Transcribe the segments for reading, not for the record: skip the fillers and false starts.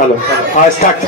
Hello हाँ start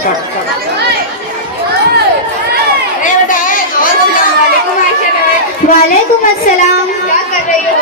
वालेकुम अस्सलाम। क्या कर रही हो?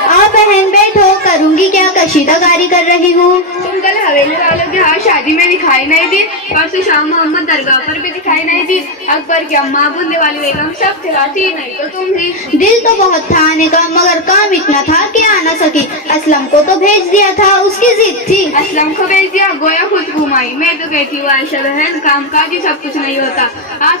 आप बहन बैठो, करूंगी क्या, कशीदाकारी कर रही हूँ। तुम कल हवेली वालों के यहाँ शादी में दिखाई नहीं दी, परसों शाह मोहम्मद दरगाह पर भी दिखाई नहीं दी। अकबर की अम्मा बुंदे वाली बेगम सब खिलाती, नहीं तो तुम ही। दिल तो बहुत था आने का, मगर काम इतना था कि आ ना सकी। असलम को तो भेज दिया था, उसकी जिद थी। असलम को भेज दिया, गोया खुद घुमाई। मैं तो कहती हूँ आयशा बहन, काम काज ही सब कुछ नहीं होता। आस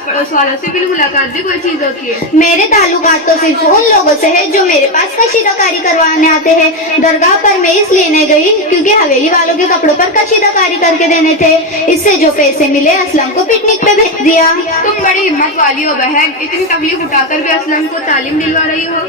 पड़ोस वालों से भी मुलाकात भी कोई चीज होती है। मेरे ताल्लुकात तो सिर्फ उन लोगों से है जो मेरे पास कशीदाकारी करवाने आते हैं। दरगाह पर मैं इसलिए नहीं गई क्योंकि हवेली वालों के कपड़ों पर कशीदाकारी करके देने थे। इससे जो पैसे मिले असलम को पिकनिक पे भेज दिया। तुम बड़ी हिम्मत वाली हो बहन, इतनी तकलीफ उठाकर भी असलम को तालीम दिलवा रही हो।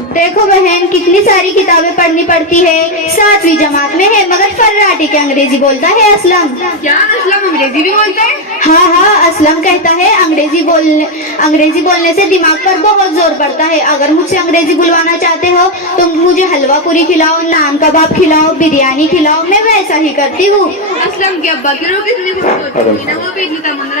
देखो बहन, कितनी सारी किताबें पढ़नी पड़ती है। 7वीं जमात में है मगर फर्राटी के अंग्रेजी बोलता है असलम। क्या असलम अंग्रेजी भी बोलता है? हाँ, असलम कहता है अंग्रेजी बोलने से दिमाग पर बहुत जोर पड़ता है। अगर मुझसे अंग्रेजी बुलवाना चाहते हो तो मुझे हलवा पूरी खिलाओ, नान कबाब खिलाओ, बिरयानी खिलाओ, मैं वैसा ही करती हूँ। असलम के अब्बा की रोटी इतनी खुश होती थी ना, वो भी इतनी तमन्ना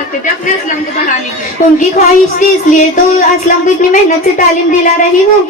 रखते थे अपने असलम को पढ़ाने की। उनकी ख्वाहिश थी, इसलिए तो असलम को इतनी मेहनत से तालीम दिला रही हूँ।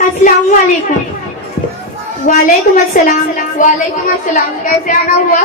अस्सलाम वालेकुम। वालेकुम अस्सलाम। वालेकुम अस्सलाम। कैसे आना हुआ?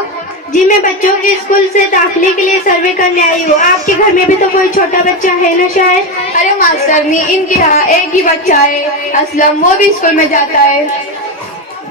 जी मैं बच्चों के स्कूल से दाखिले के लिए सर्वे करने आई हूँ। आपके घर में भी तो कोई छोटा बच्चा है ना शायद? अरे मास्टरनी, इनके यहाँ एक ही बच्चा है असलम, वो भी स्कूल में जाता है।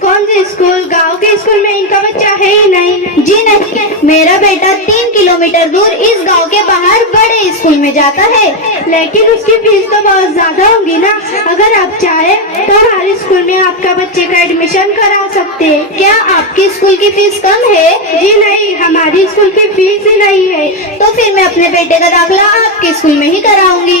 कौन से स्कूल? गांव के स्कूल में इनका बच्चा है ही नहीं? जी नहीं, मेरा बेटा 3 किलोमीटर दूर इस गांव के बाहर बड़े स्कूल में जाता है। लेकिन उसकी फीस तो बहुत ज्यादा होगी ना। अगर आप चाहे तो हमारे स्कूल में आपका बच्चे का एडमिशन करा सकते हैं। क्या आपके स्कूल की फीस कम है? जी नहीं, हमारी स्कूल की फीस ही नहीं है। तो फिर मैं अपने बेटे का दाखिला आपके स्कूल में ही कराऊंगी।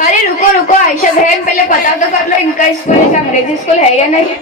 अरे रुको रुको आयशा बहन, पहले पता तो कर लो इनका स्कूल एक अंग्रेजी स्कूल है या नहीं।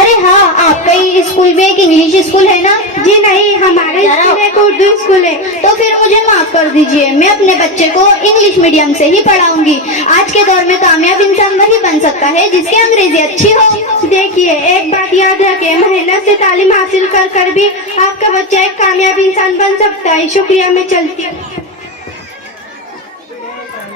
अरे हाँ, आपका ही स्कूल में एक इंग्लिश स्कूल है ना? जी नहीं, हमारे स्कूल में एक उर्दू स्कूल है। तो फिर मुझे माफ कर दीजिए, मैं अपने बच्चे को इंग्लिश मीडियम से ही पढ़ाऊंगी। आज के दौर में कामयाब इंसान वही बन सकता है जिसकी अंग्रेजी अच्छी हो। देखिए, एक बात याद रखें, मेहनत से तालीम हासिल कर भी आपका बच्चा एक कामयाब इंसान बन सकता है। शुक्रिया, मैं चलती हूँ।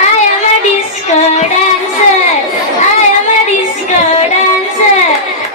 I am a disco dancer. I am a disco dancer.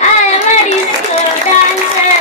I am a disco dancer.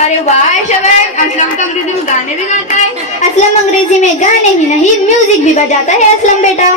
अरे वाह आयशा बहन, असलम तो अंग्रेजी में गाने भी गाता है। असलम अंग्रेजी में गाने ही नहीं, म्यूजिक भी बजाता है असलम बेटा।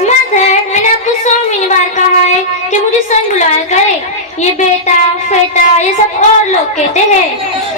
मदर, मैंने आपको 100 बार कहा है कि मुझे सन बुलाया करे। ये बेटा फेटा ये सब और लोग कहते हैं।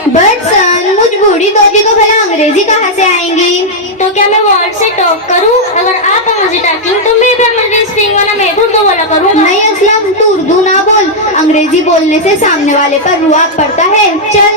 बट सन, मुझ बूढ़ी तोती को भला अंग्रेजी कहाँ से आएंगी? तो क्या मैं वर्ड से टॉक करूं? अगर आप अंग्रेजी टॉकिंग तो मैं भी अंग्रेजी स्पीकिंग वाला मैं भी उर्दू वाला करूँ। नहीं असलम, तू उर्दू ना बोल। अंग्रेजी बोलने से सामने वाले पर रुआब पड़ता है। चल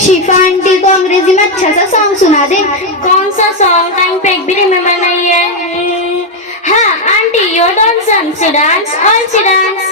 शिफा आंटी को अंग्रेजी में अच्छा सा सॉन्ग सुना दे। कौन सा सॉन्ग? टाइम पे एक भी रिमेम्बर नहीं है। हाँ aunty, your dance see dance all see dance.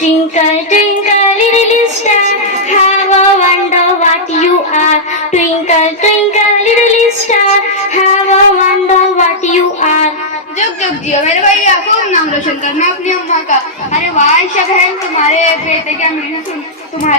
Twinkle twinkle little star, how I wonder what you are. Twinkle twinkle little star, how I wonder what you are. जुग जुग जियो मेरे भाई, आपको नाम रोशन करना अपनी अम्मा का। अरे वाह आयशा बहन, तुम्हारे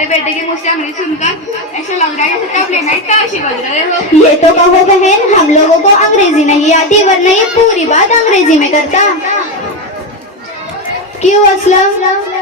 बेटे की मुझसे अंग्रेजी सुनकर ऐसा लग रहा है जैसे अपने नई काशी बज रहे हो। ये तो कहो बहन, हम लोगों को अंग्रेजी नहीं आती, वरना ये पूरी बात अंग्रेजी में करता। क्यों असलम,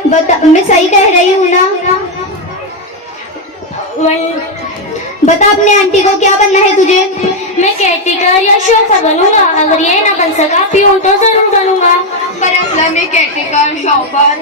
बता, मैं सही कह रही हूँ ना? बता अपने आंटी को क्या बनना है तुझे? मैं कैटिकर या शोफा बनूंगा। अगर ये ना बन सका प्यून तो जरूर बनूंगा। पर असलम में कैटिकर शॉपर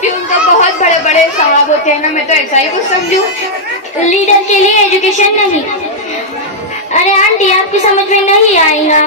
प्यून तो बहुत बड़े बड़े सवाब होते हैं ना, मैं तो ऐसा ही कुछ समझूं। लीडर के लिए एजुकेशन नहीं। अरे आंटी, आपकी समझ में नहीं आई ना।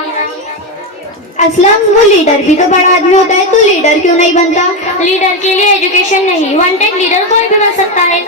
असलम, वो लीडर भी तो बड़ा आदमी होता है, तू लीडर क्यों नहीं बनता? लीडर के लिए एजुकेशन नहीं, वांटेड लीडर कोई भी बन सकता है।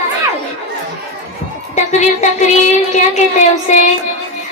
तकरीर क्या कहते हैं उसे?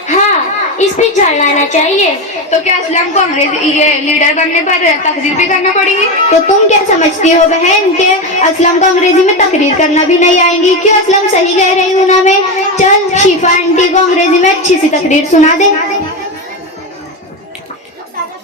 हाँ, इस स्पीच झाड़ना चाहिए। तो क्या असलम को अंग्रेजी ये लीडर बनने पर तकरीर भी करना पड़ेगी? तो तुम क्या समझती हो बहन के असलम को अंग्रेजी में तकरीर करना भी नहीं आएंगी? क्यों असलम सही कह रही हूँ ना मैं? चल शिफा आंटी को अंग्रेजी में अच्छी सी तकरीर सुना दे।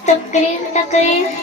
तकरीर तकरीर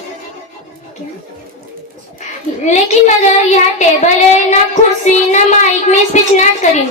लेकिन मगर यहाँ टेबल है ना कुर्सी ना माइक में स्पीच ना करी।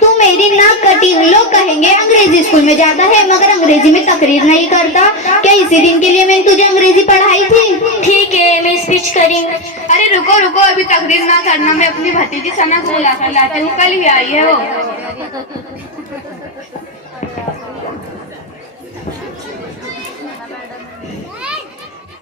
तू मेरी नाक कटी। लोग कहेंगे अंग्रेजी स्कूल में जाता है मगर अंग्रेजी में तकरीर नहीं करता। क्या इसी दिन के लिए मैंने तुझे अंग्रेजी पढ़ाई थी? ठीक है मैं स्पीच करी। अरे रुको रुको, अभी तकरीर ना करना, मैं अपनी भतीजी सना को बुला कर लाती हूँ, कल ही आई है वो।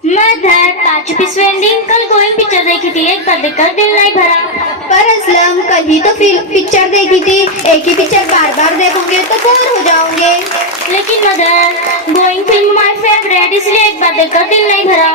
मदर पाचुपी स्वेंडिंग कल गोइंग पिक्चर देखी थी, एक बार देखकर दिल नहीं भरा। पर असलम कल ही तो पिक्चर देखी थी। एक ही पिक्चर बार बार देखोगे तो बोर हो जाओगे। लेकिन mother going film my favourite, इसलिए एक बार देखकर दिल नहीं भरा।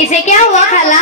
इसे क्या हुआ खाला?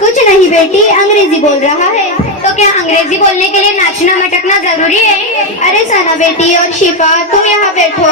कुछ नहीं बेटी, अंग्रेजी बोल रहा है। तो क्या अंग्रेजी बोलने के लिए नाचना मटकना जरूरी है? अरे सना बेटी और शिफा तुम यहाँ बैठो।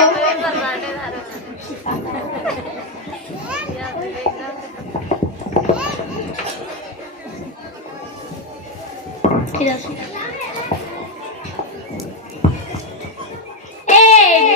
A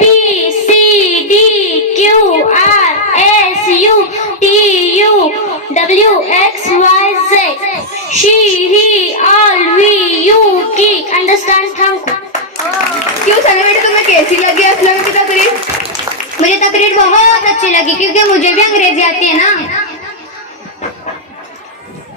B C D Q R S U T U W X Y Z she he all we you की अंडरस्टैंड थैंक क्यों सना बेटी, तुम्हें कैसी लगी असलम की तकरीर? मुझे तकरीर बहुत अच्छी लगी क्योंकि मुझे भी अंग्रेजी आती है ना।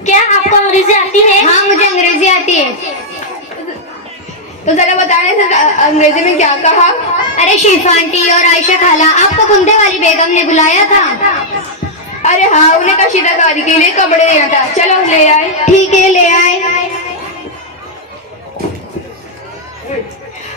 क्या आपको अंग्रेजी आती है? हाँ मुझे अंग्रेजी आती है। तो जरा बताने से अंग्रेजी में क्या कहा? अरे शिफा आंटी और आयशा खाला आपको बुंदे वाली बेगम ने बुलाया था। अरे हाँ, उन्हें कशीदाकारी के लिए कपड़े लेना था, चलो ले आए। ठीक है ले आए।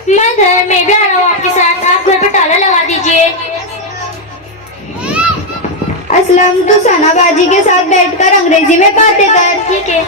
मदर मैं भी आ रहा हूँ आपके साथ, आप घर पर ताला लगा दीजिए। असलम तू सना बाजी के साथ बैठकर अंग्रेजी में बातें कर। ठीक है।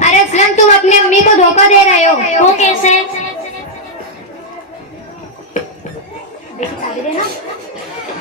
अरे असलम तुम अपनी अम्मी को धोखा दे रहे हो। वो कैसे?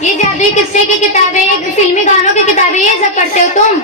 ये जादुई किस्से की किताबें, फिल्मी गानों की किताबें, ये सब पढ़ते हो तुम?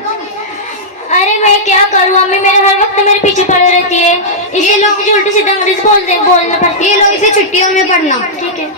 अरे मैं क्या करूँ, मम्मी मेरे हर वक्त मेरे पीछे पड़े रहती है, इसलिए लोग मुझे उल्टी सीधा अंग्रेजी बोलना पड़ता है। ये लोग इसे छुट्टियों में पढ़ना। ठीक है।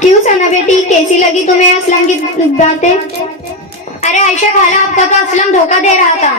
क्यों सना बेटी कैसी लगी तुम्हें असलम की बातें? अरे आयशा खाला आपका तो असलम धोखा दे रहा था।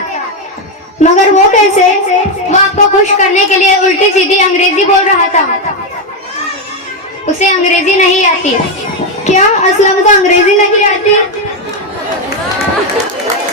मगर वो कैसे? वो आपको खुश करने के लिए उल्टी सीधी अंग्रेजी बोल रहा था। उसे अंग्रेजी नहीं आती। क्या असलम को अंग्रेजी नहीं आती?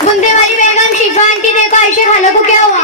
बुंदे वाली बेगम शिफा आंटी देखो आयशा खाला को क्या हुआ?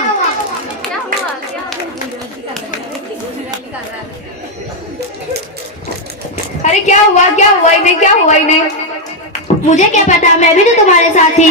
अरे क्या हुआ इन्हें, क्या हुआ इन्हें? मुझे क्या पता, मैं भी तो तुम्हारे साथ थी।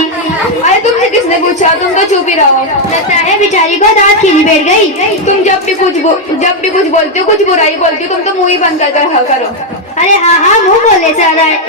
अरे तुमसे किसने पूछा, तुम तो चुप ही रहो। लगता है बेचारी को दांत खिली बैठ गई। तुम जब भी कुछ बोलते हो, कुछ बुराई बोलती हो, तुम तो मुंह ही बंद कर रहा करो। अरे हाँ मुंह बोलने से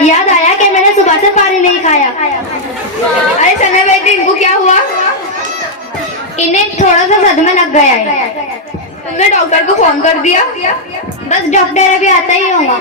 याद आया कि मैंने सुबह से पानी नहीं खाया। अरे सना बेटी इनको क्या हुआ? इन्हें थोड़ा सा सदमा लग गया है। तुमने डॉक्टर को फोन कर दिया? बस डॉक्टर अभी आता ही होगा।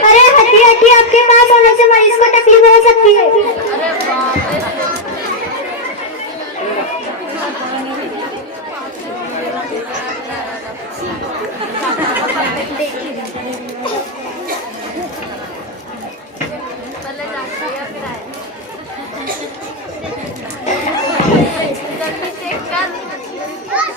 अरे हटी हटी, आपके पास होने से मरीज को तकलीफ हो सकती है।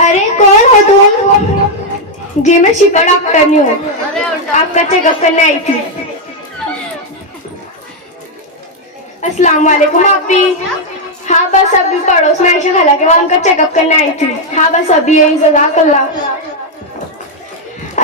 अरे कौन हो तुम? जी मैं शिफा डॉक्टर नहीं हूँ, आपका चेकअप करने आई थी। अस्सलाम वालेकुम आपी। हाँ बस अभी पड़ोस में आयशा खाला के बाद उनका चेकअप करने आई थी। हाँ बस अभी यही, जज़ाकल्लाह।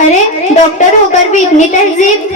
अरे डॉक्टर होकर भी इतनी तहजीब?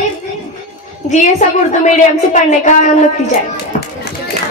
जी ये सब उर्दू मीडियम से पढ़ने का नतीजा है।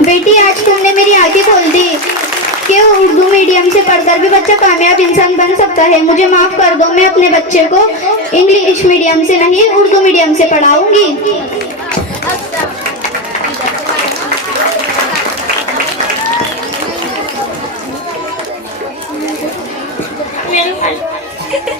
बेटी आज तुमने मेरी आंखें खोल दी। मीडियम से पढ़कर भी बच्चा कामयाब इंसान बन सकता है। मुझे माफ कर दो, मैं अपने बच्चे को इंग्लिश मीडियम से नहीं उर्दू मीडियम से पढ़ाऊंगी।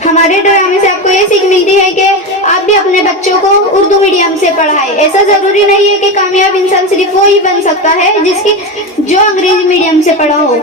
हमारे ड्रामे से आपको ये सीख मिलती है कि आप भी अपने बच्चों को उर्दू मीडियम से पढ़ाएं। ऐसा जरूरी नहीं है कि कामयाब इंसान सिर्फ वो ही बन सकता है जिसकी जो अंग्रेजी मीडियम से पढ़ा हो।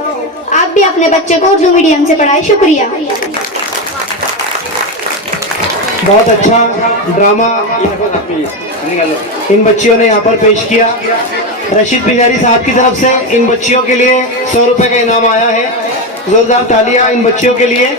आप भी अपने बच्चे को उर्दू मीडियम से पढ़ाएं। शुक्रिया। बहुत अच्छा ड्रामा इन बच्चियों ने यहाँ पर पेश किया। रशीद पिजारी साहब की तरफ से इन बच्चियों के लिए 100 रुपए का इनाम आया है। जोरदार तालियां इन बच्चियों के लिए।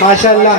माशाल्लाह।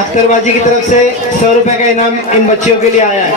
अख्तरबाजी की तरफ से 100 रुपए का इनाम इन बच्चियों के लिए आया है।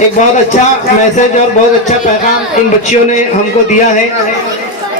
एक बहुत अच्छा मैसेज और बहुत अच्छा पैगाम इन बच्चियों ने हमको दिया है।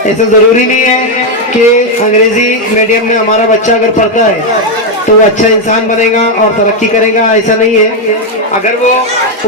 ऐसा ज़रूरी नहीं है कि अंग्रेज़ी मीडियम में हमारा बच्चा अगर पढ़ता है तो वो अच्छा इंसान बनेगा और तरक्की करेगा, ऐसा नहीं है। अगर वो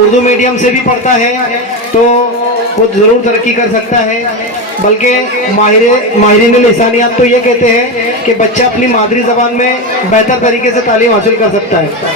उर्दू मीडियम से भी पढ़ता है तो वो ज़रूर तरक्की कर सकता है। बल्कि माहिरीन लिसानियात तो ये कहते हैं कि बच्चा अपनी मादरी ज़बान में बेहतर तरीके से तालीम हासिल कर सकता है।